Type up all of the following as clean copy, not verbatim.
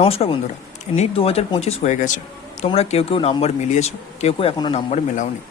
নমস্কার বন্ধুরা। নিট 2025 হয়ে গেছে। তোমরা কেউ কেউ নাম্বার মিলিয়েছো, কেউ কেউ এখনও নাম্বার মেলাওনি।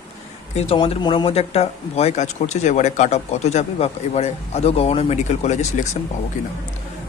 কিন্তু তোমাদের মনের মধ্যে একটা ভয় কাজ করছে যে এবারে কাট অফ কত যাবে বা এবারে আদৌ গভর্নমেন্ট মেডিকেল কলেজে সিলেকশন পাবো কি না।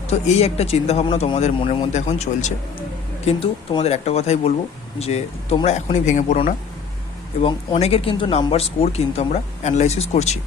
তো এই একটা চিন্তাভাবনা তোমাদের মনের মধ্যে এখন চলছে। কিন্তু তোমাদের একটা কথাই বলবো যে তোমরা এখনই ভেঙে পড়ো না। এবং অনেকের কিন্তু নাম্বার স্কোর কিন্তু আমরা অ্যানালাইসিস করছি।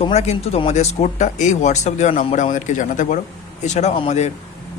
তোমরা কিন্তু তোমাদের স্কোরটা এই হোয়াটসঅ্যাপ দেওয়া নাম্বারে আমাদেরকে জানাতে পারো। এছাড়াও আমাদের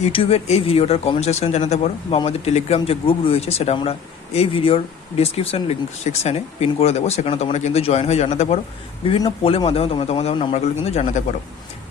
ইউটিউবের এই ভিডিওটার কমেন্ট সেকশানে জানাতে পারো, বা আমাদের টেলিগ্রাম যে গ্রুপ রয়েছে সেটা আমরা এই ভিডিওর ডিসক্রিপশান লিঙ্ক সেকশানে পিন করে দেবো। সেখানে তোমরা কিন্তু জয়েন হয়ে জানাতে পারো। বিভিন্ন পোলের মাধ্যমে তোমরা তোমাদের নাম্বারগুলো কিন্তু জানাতে পারো।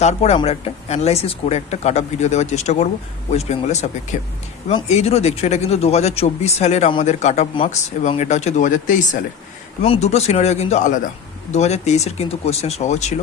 তারপরে আমরা একটা অ্যানালাইসিস করে একটা কাট অফ ভিডিও দেওয়ার চেষ্টা করবো ওয়েস্ট বেঙ্গলের সাপেক্ষে। এবং এই দুটো দেখছো, এটা কিন্তু 2024 সালের আমাদের কাট অফ মার্কস, এবং এটা হচ্ছে 2023 সালের। এবং দুটো সিনারিও কিন্তু আলাদা। 2023-এর কিন্তু কোশ্চেন সহজ ছিল,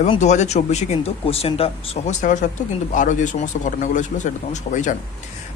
এবং 2024-এ কিন্তু কোশ্চেনটা সহজ থাকা সত্ত্বেও কিন্তু আরও যে সমস্ত ঘটনাগুলো ছিল সেটা তোমরা সবাই জানো।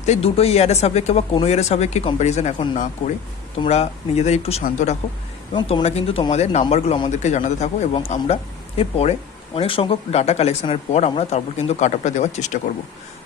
তাই দুটো ইয়ারের সাপেক্ষে বা কোনো ইয়ারের সাপেক্ষে কম্প্যারিজন এখন না করে তোমরা নিজেদের একটু শান্ত রাখো, এবং তোমরা কিন্তু তোমাদের নাম্বারগুলো আমাদেরকে জানাতে থাকো। এবং আমরা এরপরে অনেক সংখ্যক ডাটা কালেকশনের পর আমরা তারপর কিন্তু কাট অফটা দেওয়ার চেষ্টা করব।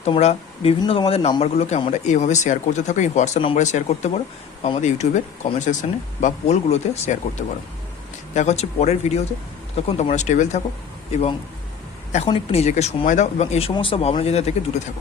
তোমরা বিভিন্ন তোমাদের নাম্বারগুলোকে আমরা এইভাবে শেয়ার করতে থাকো। এই হোয়াটসঅ্যাপ নাম্বারে শেয়ার করতে পারো, বা আমাদের ইউটিউবের কমেন্ট সেকশানে বা পোলগুলোতে শেয়ার করতে পারো। দেখা হচ্ছে পরের ভিডিওতে। তখন তোমরা স্টেবল থাকো এবং এখন একটু নিজেকে সময় দাও এবং এই সমস্ত ভাবনা চিন্তা থেকে দূরে থাকো।